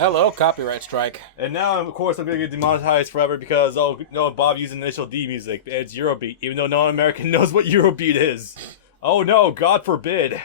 Hello, copyright strike. And now, of course, I'm going to get demonetized forever because, oh, no, Bob used initial D music. It's Eurobeat, even though no American knows what Eurobeat is. Oh no, God forbid.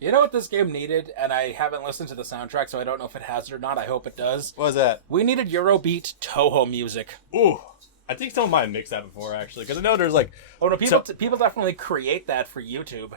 You know what this game needed, and I haven't listened to the soundtrack, so I don't know if it has it or not. I hope it does. What was that? We needed Eurobeat Touhou music. Ooh. I think someone might have mixed that before, actually, because I know there's like... Oh, no, people definitely create that for YouTube.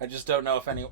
I just don't know if any...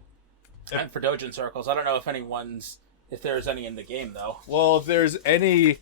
And for Doujin circles, I don't know if there's any in the game, though. Well, if there's any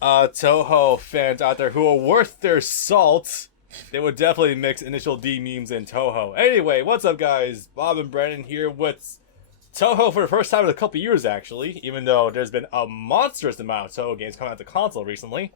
Touhou fans out there who are worth their salt, they would definitely mix initial D memes in Touhou. Anyway, what's up, guys? Bob and Brandon here with Touhou for the first time in a couple years, even though there's been a monstrous amount of Touhou games coming out to console recently.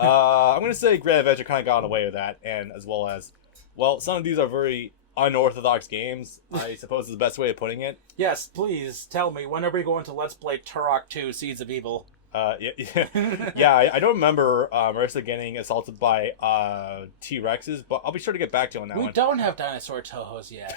I'm going to say Grand Adventure kind of got away with that, and as well as, well, some of these are very unorthodox games, I suppose is the best way of putting it. Yes, please tell me, when are we going to Let's Play Turok 2 Seeds of Evil? Yeah, I don't remember Marissa getting assaulted by T-Rexes, but I'll be sure to get back to you on that one. We don't have dinosaur Touhous yet.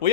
we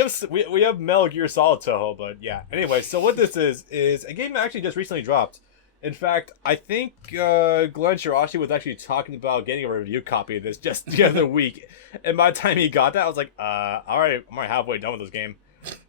have Metal Gear Solid Touhou, but yeah. Anyway, so what this is a game that actually just recently dropped. In fact, I think Glenn Shirashi was actually talking about getting a review copy of this just the other week. And by the time he got that, I was like, alright, I'm already halfway done with this game.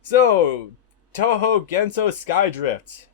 So, Touhou Gensou Skydrift.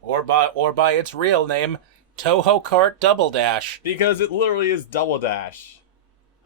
Or by its real name, Touhou Kart Double Dash. Because it literally is Double Dash.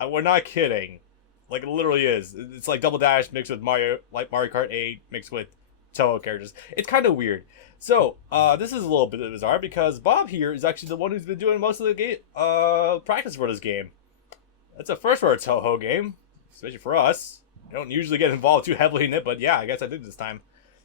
We're not kidding. Like, it literally is. It's like Double Dash mixed with Mario Kart 8 mixed with Touhou characters. It's kind of weird. So, this is a little bit bizarre because Bob here is actually the one who's been doing most of the game, practice for this game. That's a first for a Touhou game, especially for us. I don't usually get involved too heavily in it, but yeah, I guess I did this time.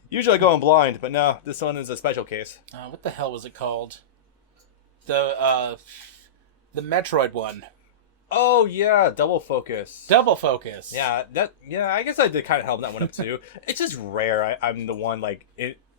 Usually I go in blind, but no, this one is a special case. What the hell was it called? The Metroid one. Oh yeah, Double Focus. Double Focus. Yeah, I guess I did kind of help that one up too. It's just rare. I'm the one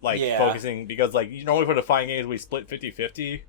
focusing because you normally for the fighting games we split 50-50.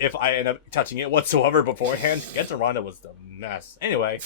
If I end up touching it whatsoever beforehand. Gensou Ronda was the mess. Anyway,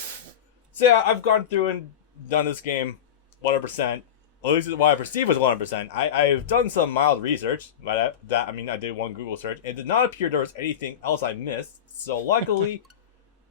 so yeah, I've gone through and done this game 100%. Well, at least what I perceive was 100%. I've done some mild research. By that I mean I did one Google search. It did not appear there was anything else I missed. So luckily,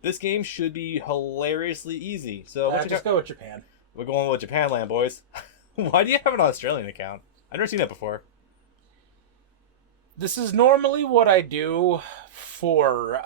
this game should be hilariously easy. So just go with Japan. We're going with Japanland, boys. Why do you have an Australian account? I've never seen that before. This is normally what I do for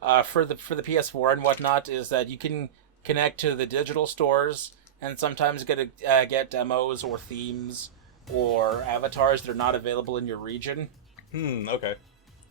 the PS4 and whatnot. Is that you can connect to the digital stores and sometimes get demos or themes or avatars that are not available in your region. Okay.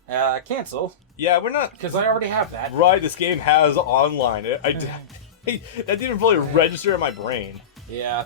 Cancel. Yeah, we're not... Because I already have that. Right, this game has online. That didn't even fully register in my brain. Yeah.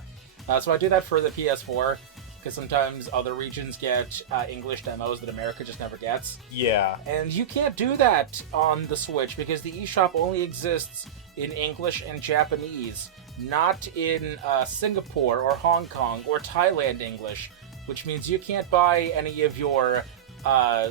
So I do that for the PS4, because sometimes other regions get English demos that America just never gets. Yeah. And you can't do that on the Switch, because the eShop only exists in English and Japanese, not in Singapore or Hong Kong or Thailand English, which means you can't buy any of your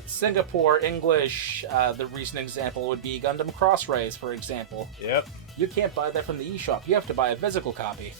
Singapore English. The recent example would be Gundam Cross Rays, for example. Yep. You can't buy that from the eShop. You have to buy a physical copy.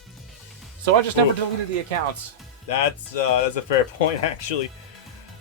So I just never deleted the accounts. That's a fair point, actually.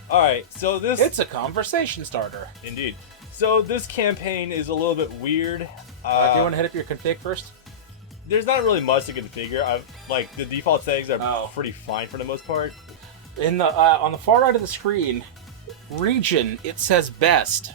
Alright, so this... It's a conversation starter. Indeed. So this campaign is a little bit weird. Do you want to hit up your config first? There's not really much to configure. The default settings are pretty fine for the most part. In the on the far right of the screen, region, it says best.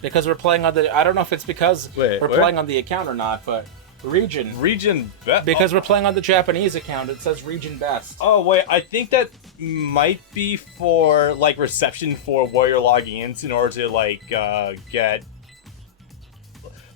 Because we're playing on the... I don't know if it's because we're playing on the account or not, but... Region best? Because we're playing on the Japanese account, it says region best. Oh, wait, I think that might be for, reception for where you're logging in order to, get...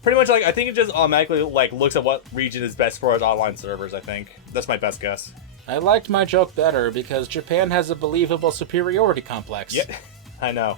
Pretty much, I think it just automatically, looks at what region is best for its online servers, I think. That's my best guess. I liked my joke better, because Japan has a believable superiority complex. Yeah, I know.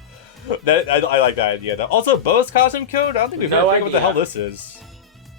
I like that idea, though. Also, Bo's costume code? I don't think we've ever figured what the hell this is.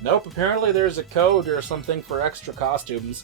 Nope, apparently there's a code or something for extra costumes.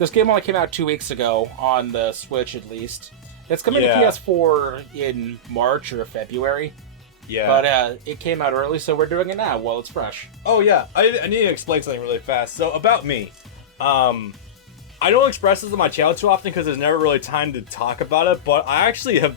This game only came out 2 weeks ago, on the Switch at least. It's coming to PS4 in March or February. Yeah. But it came out early, so we're doing it now while it's fresh. Oh, yeah. I need to explain something really fast. So, about me. I don't express this on my channel too often because there's never really time to talk about it, but I actually have...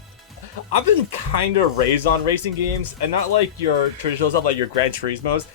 I've been kind of raised on racing games, and not like your traditional stuff like your Gran Turismos.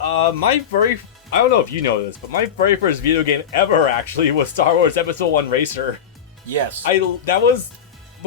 I don't know if you know this, but my very first video game ever actually was Star Wars Episode 1 Racer. Yes. That was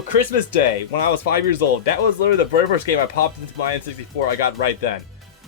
Christmas Day when I was 5 years old. That was literally the very first game I popped into my N64 I got right then.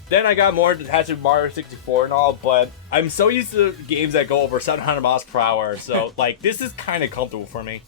Then I got more attached to Mario 64 and all, but I'm so used to games that go over 700 miles per hour, so like this is kind of comfortable for me.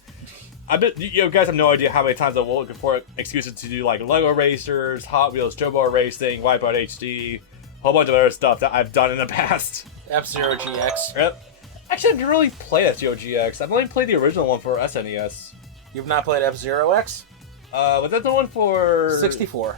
You guys have no idea how many times I've been looking for excuses to do like Lego Racers, Hot Wheels Turbo Racing, Wipeout HD, a whole bunch of other stuff that I've done in the past. F-Zero GX. Yep. Actually, I didn't really play F-Zero GX. I've only played the original one for SNES. You've not played F-Zero X? Was that the one for 64?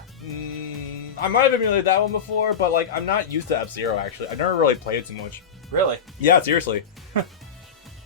I might have emulated that one before, but like I'm not used to F-Zero actually. I never really played it too much. Really? Yeah, seriously.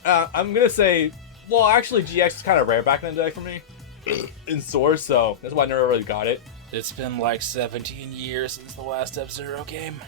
I'm gonna say, well, actually, GX is kind of rare back in the day for me in stores, so that's why I never really got it. It's been like 17 years since the last F-Zero game.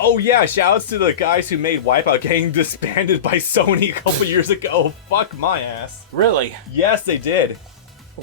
Oh yeah, shoutouts to the guys who made Wipeout getting disbanded by Sony a couple years ago. Fuck my ass. Really? Yes, they did.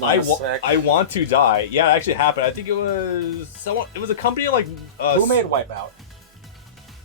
I want to die. Yeah, it actually happened. I think it was someone. It was a company like. Who made Wipeout?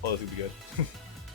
Oh, this would be good.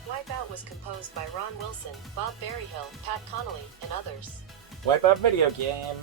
Wipeout was composed by Ron Wilson, Bob Berryhill, Pat Connolly, and others. Wipeout video game.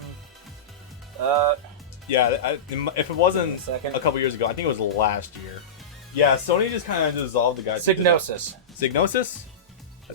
Yeah, if it wasn't a couple years ago, I think it was last year. Yeah, Sony just kind of dissolved the guys. Psygnosis. Psygnosis?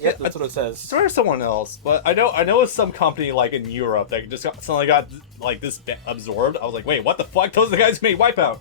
Yeah, that's what it says. I swear someone else, but I know it's some company like in Europe that just suddenly got like this absorbed. I was like, wait, what the fuck? Those are the guys who made Wipeout.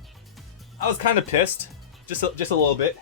I was kind of pissed, just a little bit.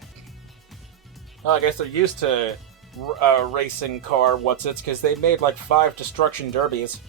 Well, I guess they're used to racing car what's-its because they made like 5 Destruction Derbies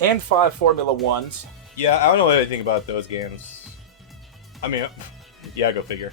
and 5 Formula 1s. Yeah, I don't know anything about those games. I mean, yeah, go figure.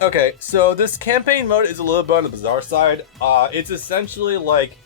Okay, so this campaign mode is a little bit on the bizarre side. It's essentially like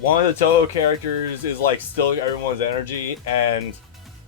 one of the Touhou characters is like stealing everyone's energy, and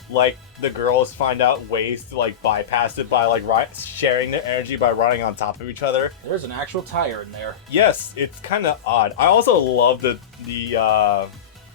like the girls find out ways to like bypass it by like sharing their energy by running on top of each other. There's an actual tire in there. Yes, it's kind of odd. I also love the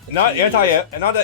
not the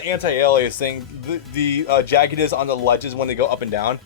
anti-alias thing, the jaggedness on the ledges when they go up and down.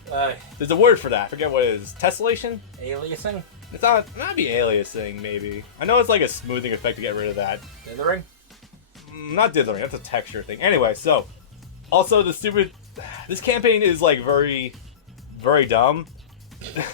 There's a word for that. I forget what it is. Tessellation? Aliasing? It's not the aliasing, maybe. I know it's like a smoothing effect to get rid of that. Dithering? Not dithering. That's a texture thing. Anyway, so also this campaign is like very, very dumb.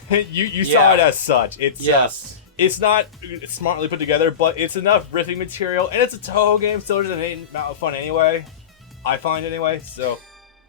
you saw it as such. It's yes. It's not smartly put together, but it's enough riffing material, and it's a Touhou game, so it's an amount of fun anyway. I find anyway, so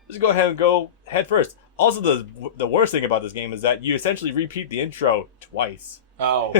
let's go ahead and go head first. Also, the worst thing about this game is that you essentially repeat the intro twice. Oh.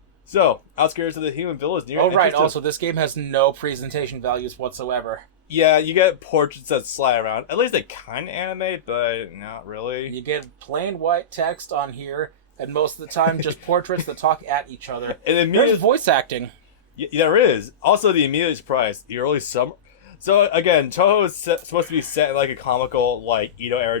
So, outskirts of the human village near... Oh, right, also, this game has no presentation values whatsoever. Yeah, you get portraits that slide around. At least they kind of animate, but not really. You get plain white text on here, and most of the time, just portraits that talk at each other. And there's voice acting. Yeah, there is. Also, the immediate surprise, the early summer. So again, Touhou is supposed to be set in like a comical, like Edo era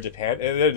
Japan, and then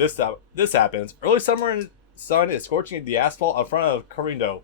this happens. Early summer and sun is scorching the asphalt in front of Korindo.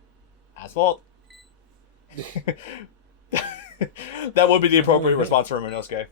Asphalt. That would be the appropriate response for Minosuke.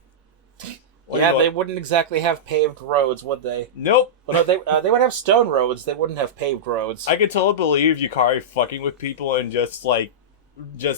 Yeah, they wouldn't exactly have paved roads, would they? Nope. Well, no, they would have stone roads. They wouldn't have paved roads. I could totally believe Yukari fucking with people and just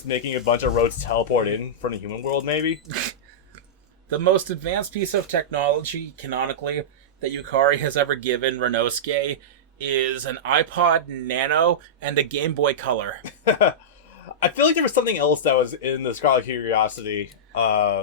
making a bunch of roads teleport in from the human world, maybe. The most advanced piece of technology, canonically, that Yukari has ever given Renosuke is an iPod Nano and a Game Boy Color. I feel like there was something else that was in the Scarlet Curiosity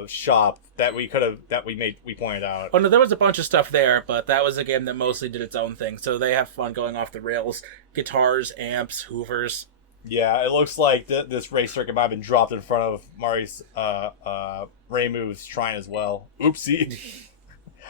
shop that we pointed out. Oh no, there was a bunch of stuff there, but that was a game that mostly did its own thing, so they have fun going off the rails. Guitars, amps, hoovers. Yeah, it looks like this race circuit might have been dropped in front of Mari's Reimu's shrine as well. Oopsie.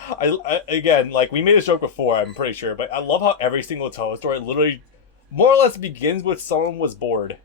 I again, like, we made this joke before, I'm pretty sure, but I love how every single Touhou story literally more or less begins with someone was bored.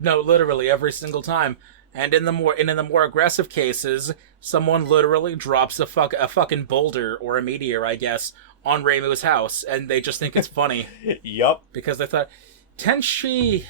No, literally every single time. And in the more aggressive cases, someone literally drops a fucking boulder or a meteor, I guess, on Reimu's house, and they just think it's funny. Yup. Because they thought Tenshi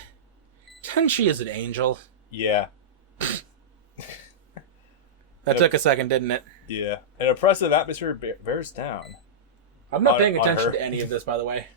is an angel. Yeah. That took a second, didn't it? Yeah. An oppressive atmosphere bears down. I'm not paying on attention her. to any of this, by the way.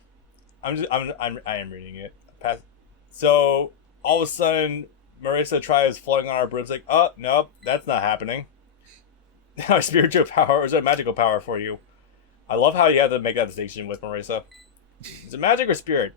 I am reading it. So all of a sudden, Marissa tries floating on our bribs like, oh, nope, that's not happening. A spiritual power, or is it a magical power for you? I love how you have to make that distinction with Marissa. Is it magic or spirit?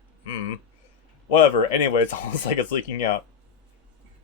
Whatever. Anyway, it's almost like it's leaking out.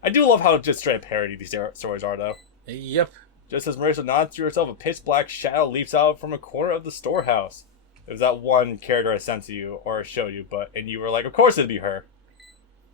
I do love how just straight up parody these stories are, though. Yep. Just as Marissa nods to herself, a pitch black shadow leaps out from a corner of the storehouse. It was that one character I sent to you, or showed you, and you were like, of course it'd be her.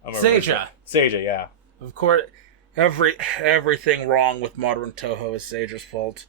Seija. Seija, yeah. Of course, everything wrong with modern Touhou is Seija's fault.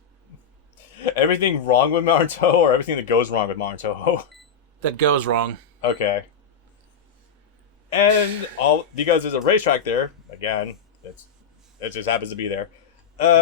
Everything wrong with modern Touhou, or everything that goes wrong with modern Touhou? That goes wrong. Okay. And because there's a racetrack there, again, it just happens to be there.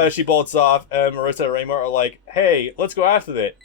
She bolts off, and Marissa and Reimu are like, hey, let's go after it.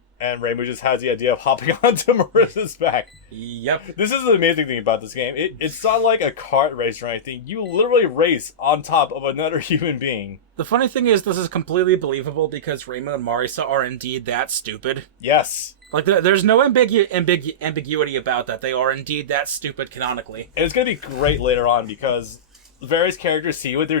And Reimu just has the idea of hopping onto Marissa's back. Yep. This is the amazing thing about this game. It's not like a kart race or anything. You literally race on top of another human being. The funny thing is, this is completely believable because Reimu and Marisa are indeed that stupid. Yes. Like, there's no ambiguity about that. They are indeed that stupid canonically. And it's going to be great later on because various characters see what they're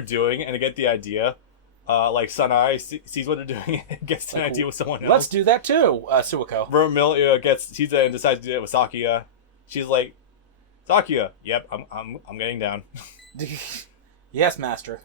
doing and they get the idea. Like Sanai sees what they're doing and gets an idea with someone else. Let's do that too, Suiko. Vermilia sees that and decides to do it with Sakia. She's like, Sakia, yep, I'm getting down. Yes, master.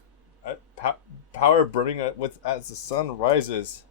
Power burning as the sun rises.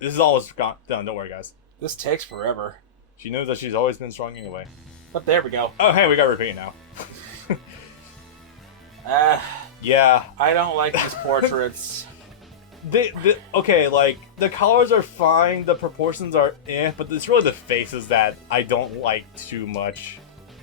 This is almost done. Don't worry, guys. This takes forever. She knows that she's always been strong anyway. But there we go. Oh, hey, we got repeat now. Yeah. I don't like these portraits. Okay, like, the colors are fine, the proportions are but it's really the faces that I don't like too much.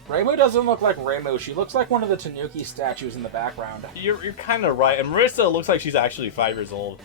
Reimu doesn't look like Reimu. She looks like one of the Tanuki statues in the background. You're kind of right. And Marissa looks like she's actually 5 years old.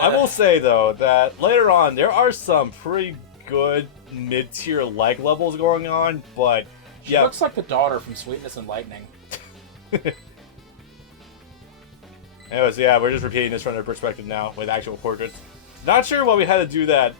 I will say, though, that later on, there are some pretty good mid-tier leg levels going on, but she looks like the daughter from Sweetness and Lightning. Anyways, yeah, we're just repeating this from their perspective now with actual portraits. Not sure why we had to do that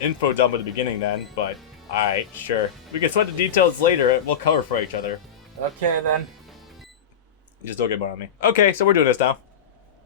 info dump at the beginning then, but alright, sure. We can sweat the details later, we'll cover for each other. Okay, then. Just don't get more on me. Okay, so we're doing this now.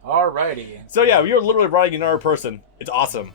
Alrighty. So yeah, you're literally riding another person. It's awesome.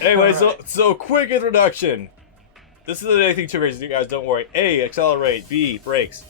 Anyway, right. so quick introduction. This isn't anything too crazy, you guys, don't worry. A, accelerate. B, brakes.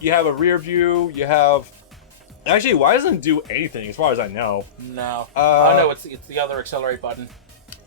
You have a rear view, you have... Actually, why doesn't it do anything, as far as I know? No. Oh, no, it's the other accelerate button.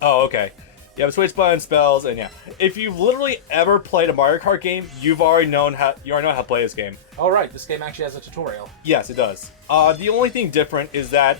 Oh, okay. You have a switch button, spells, and yeah. If you've literally ever played a Mario Kart game, you already know how to play this game. Oh, right. This game actually has a tutorial. Yes, it does. The only thing different is that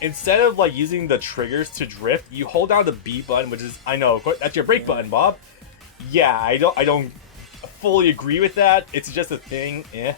instead of like using the triggers to drift, you hold down the B button, which is, I know, that's your brake button, Bob. Yeah, I don't fully agree with that. It's just a thing. Anyway.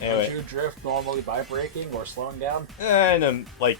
Don't you drift normally by braking or slowing down? And like,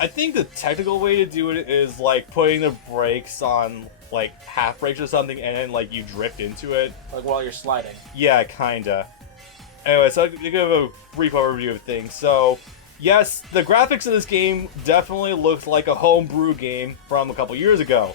I think the technical way to do it is like putting the brakes on like half brakes or something, and then like you drift into it. Like while you're sliding. Yeah, kinda. Anyway, so I'll give a brief overview of things. So, yes, the graphics of this game definitely looks like a homebrew game from a couple years ago.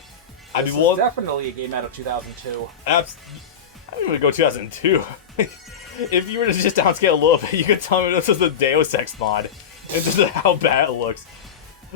This is definitely a game out of 2002. I'm gonna go 2002. If you were to just downscale a little bit, you could tell me this is a Deus Ex mod. And just how bad it looks.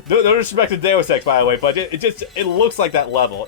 No disrespect to Deus Ex, by the way, but it looks like that level.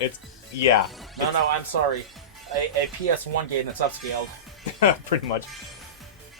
Yeah. No, I'm sorry. A PS1 game that's upscaled. Pretty much.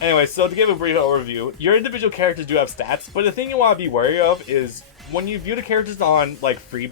Anyway, so to give a brief overview, your individual characters do have stats, but the thing you want to be wary of is when you view the characters on like free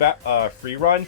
run,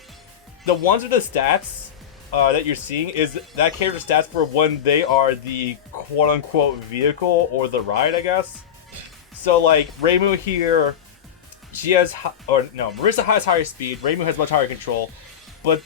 the ones with the stats that you're seeing is that character stats for when they are the quote-unquote vehicle or the ride, I guess. So like Reimu here, Marissa has higher speed, Reimu has much higher control, but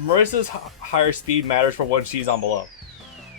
Marissa's higher speed matters for when she's on below.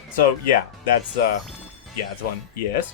So yeah, that's one. Yes.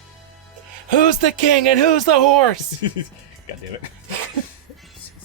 Who's the king and who's the horse? God damn it.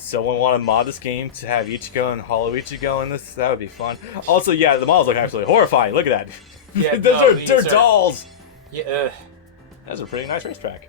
someone want to mod this game to have Ichigo and Hollow Ichigo in this, that would be fun. Also, yeah, the models look absolutely horrifying. Look at that. Yeah, they're dolls. Yeah. That's a pretty nice racetrack.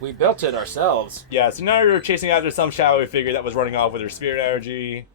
We built it ourselves. Yeah, so now you're chasing after some shadowy figure that was running off with her spirit energy.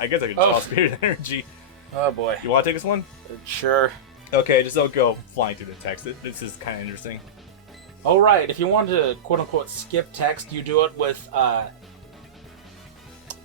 I guess I could draw spirit energy. Oh boy. You want to take this one? Sure. Okay, just don't go flying through the text. This is kind of interesting. Oh right, if you want to quote-unquote skip text, you do it with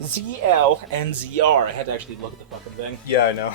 ZL and ZR. I had to actually look at the fucking thing. Yeah, I know.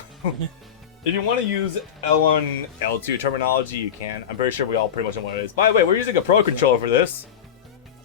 If you want to use L1, L2 terminology, you can. I'm pretty sure we all pretty much know what it is. By the way, we're using a Pro controller for this.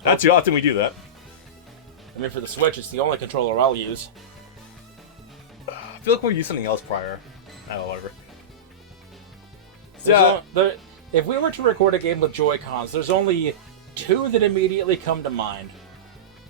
Not too often we do that. I mean, for the Switch, it's the only controller I'll use. I feel like we'll use something else prior. Oh, whatever. If we were to record a game with Joy-Cons, there's only two that immediately come to mind.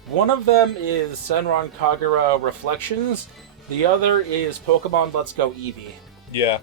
One of them is Senran Kagura Reflections. The other is Pokemon Let's Go Eevee. Yeah.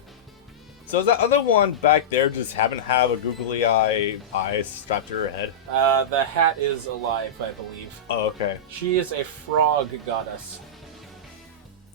So is that other one back there just happen to have a googly eyes strapped to her head? The hat is alive, I believe. Oh, okay. She is a frog goddess.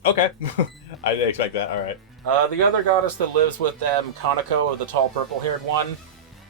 Okay. I didn't expect that, alright. The other goddess that lives with them, Kaneko, the tall purple-haired one,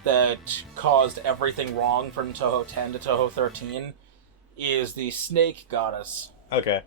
that caused everything wrong from Touhou 10 to Touhou 13, is the snake goddess. Okay.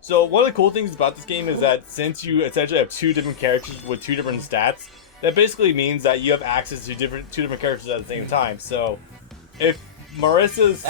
So one of the cool things about this game is that since you essentially have two different characters with two different stats, that basically means that you have access to two different characters at the same time. So if Marissa's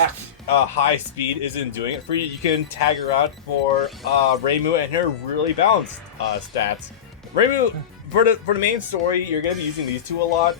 high speed isn't doing it for you, you can tag her out for Reimu and her really balanced stats. Reimu, for the main story, you're going to be using these two a lot.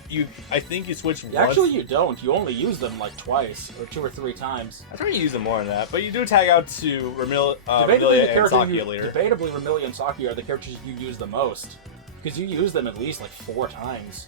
I think you switch once. Actually, you don't. You only use them like twice, or 2 or 3 times. I thought you use them more than that, but you do tag out to Remilia and Sakia later. Debatably, Remilia and Sakia are the characters you use the most. Because you use them at least like 4 times.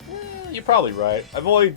You're probably right. I've only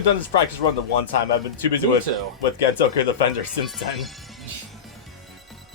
done this practice run the one time. I've been too busy with Gensou Defender since then.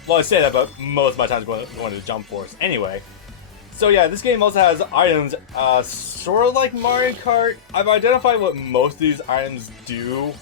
Well, I say that, but most of my time is going to Jump Force. Anyway, so yeah, this game also has items sort of like Mario Kart. I've identified what most of these items do.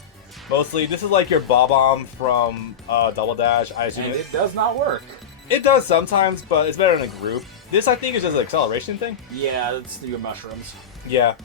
Mostly, this is like your Bob-omb from Double Dash. I assume and it does not work. It does sometimes, but it's better in a group. This, I think, is just an acceleration thing. Yeah, it's your mushrooms. Yeah.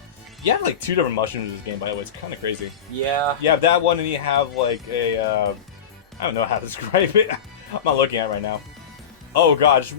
You have, like, 2 different mushrooms in this game, by the way. It's kind of crazy. Yeah. You have that one, and you have, like, a, I don't know how to describe it. I'm not looking at it right now. Oh, gosh.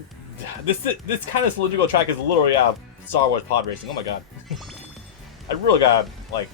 This kind of cylindrical track is literally out of Star Wars pod racing. Oh, my God. I really gotta, like,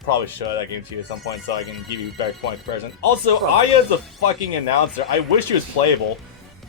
probably show that game to you at some point so I can give you better point comparison. Also, Aya's a fucking announcer. I wish she was playable.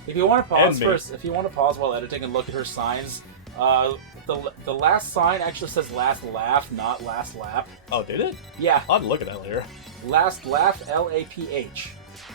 If you want to pause first, if you want to pause while editing and look at her signs, the last sign actually says "last laugh," not "last lap." Oh, did it? Yeah. I'll have to look at that later. Last laugh, LAPH.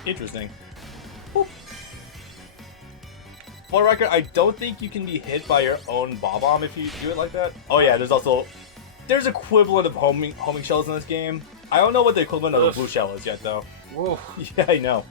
Interesting. Boop. For the record, I don't think you can be hit by your own Bob-omb if you do it like that. Oh yeah, there's equivalent of homing shells in this game. I don't know what the equivalent of the blue shell is yet though. Whoa. Yeah, I know.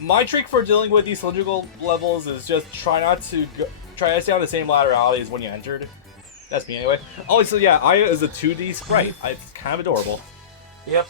My trick for dealing with these cylindrical levels is just try to stay on the same laterality as when you entered. That's me anyway. Oh, so yeah, Aya is a 2D sprite. It's kind of adorable. Yep.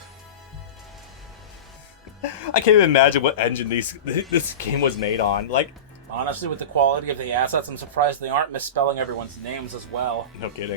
I can't even imagine what engine this game was made on. Like, honestly, with the quality of the assets, I'm surprised they aren't misspelling everyone's names as well. No kidding.